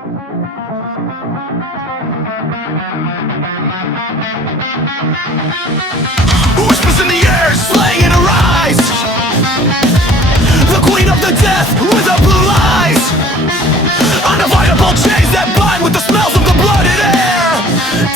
Whispers in the air, slaying in her eyes. The queen of the death with her blue eyes. Unavoidable chains that bind with the smells of the blood in air.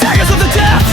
Daggers of the death,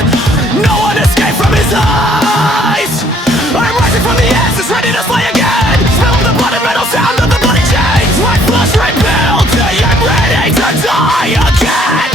no one escaped from his eyes. I'm rising from the ashes, ready to slay again. Smell of the blood and metal, sound of the bloody chains. My flesh rebuilt, I am ready to die again.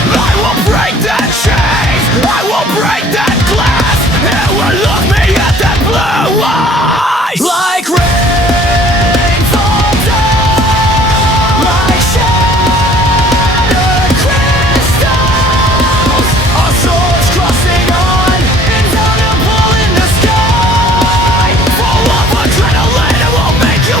I will break that chains, I will break that glass. It will look me at that blue eyes. Like rain fall down, like shattered crystals. Our swords crossing on, indomitable in the sky. Full of adrenaline, it will make you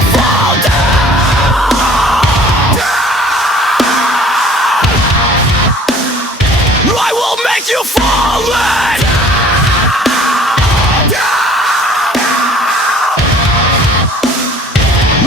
fall down. I will make you fall in.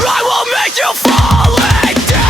I will make you falling down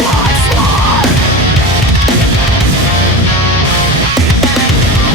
once more.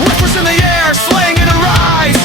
Whispers in the air, slaying in her eyes.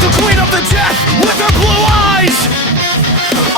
The queen of the death with her blue eyes.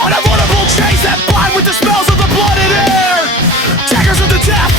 Unavoidable chains that bind with the smells of the blood in air. Daggers of the death,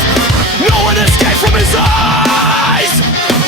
no one escapes from his eyes.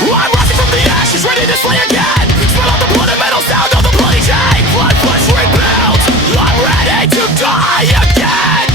I'm rising from the ashes, ready to slay again. Smell of the blood and metal, sound of the bloody chain. Blood flesh rebuilt, I'm ready to die again.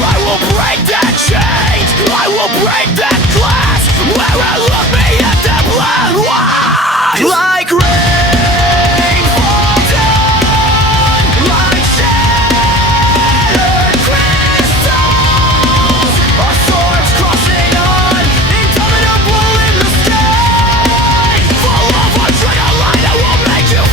I will break that chain, I will break that glass. Where will look me at that blood wine. Like rain fall down, like shattered crystals. Our swords crossing on, indomitable in the sky. Full of adrenaline that will make you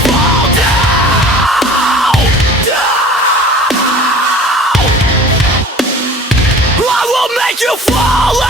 fall down. I will make you fall in.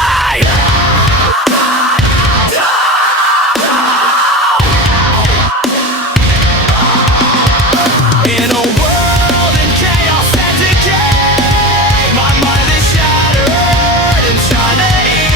In a world in chaos and decay, my mind is shattered, insanity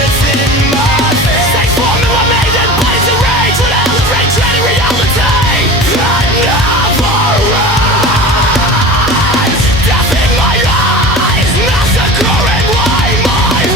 is in my face. Stay formed in my maiden bodies in rage, when hell is ready, dreading reality. Another rise, death in my eyes, massacre in my mind.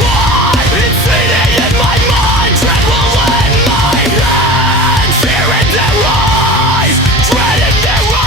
Infinity in my mind, dread will end my hand. Fear in their eyes, dread in their eyes.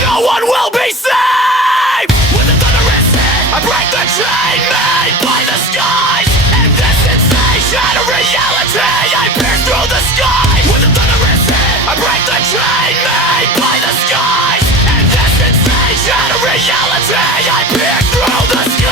No one will be saved. When the thunder is hit, I break the chain made by the skies. And this insane shadow reality, I pierce through the sky. When the thunder is hit, I break the chain made by the skies. And this insane shadow reality, I pierce through the skies.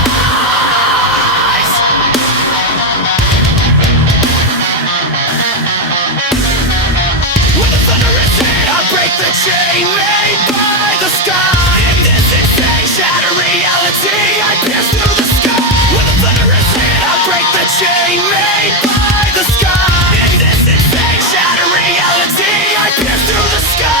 When the thunder is hit, I break the chain made by the sky. In this insane shadow reality, I pierce through the sky. When the thunder is hit, I break the chain made by the sky. In this insane shadow reality, I pierce through the sky.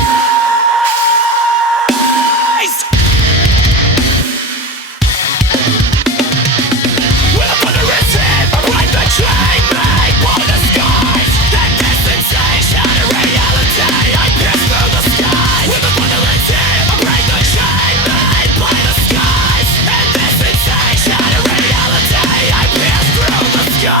When the thunder is hit, I break the chain made by the skies. In this insane shadow reality, I pierce through the sky. When the thunder is hit, I break the chain made by the skies. In this insane shadow reality, I pierce through the skies.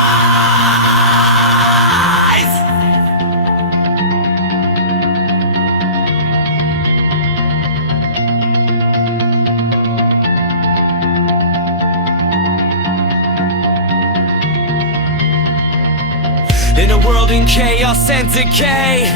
In a world in chaos and decay,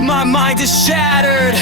my mind is shattered.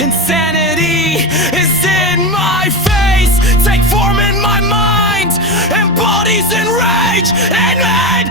Insanity is in my face. Take form in my mind, embodies in rage and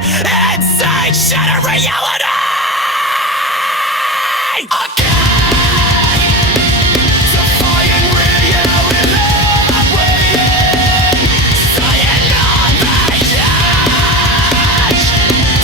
insane shattered reality. Again, defying reality, I'm waiting, saying nothing change.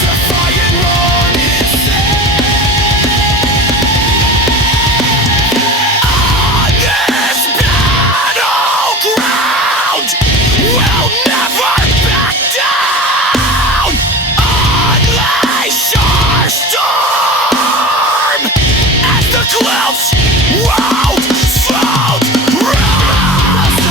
Defying wrong is safe.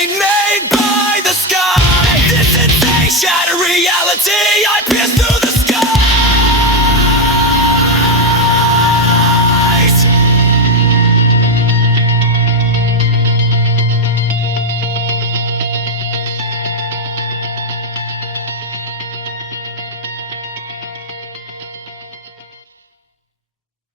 ain't never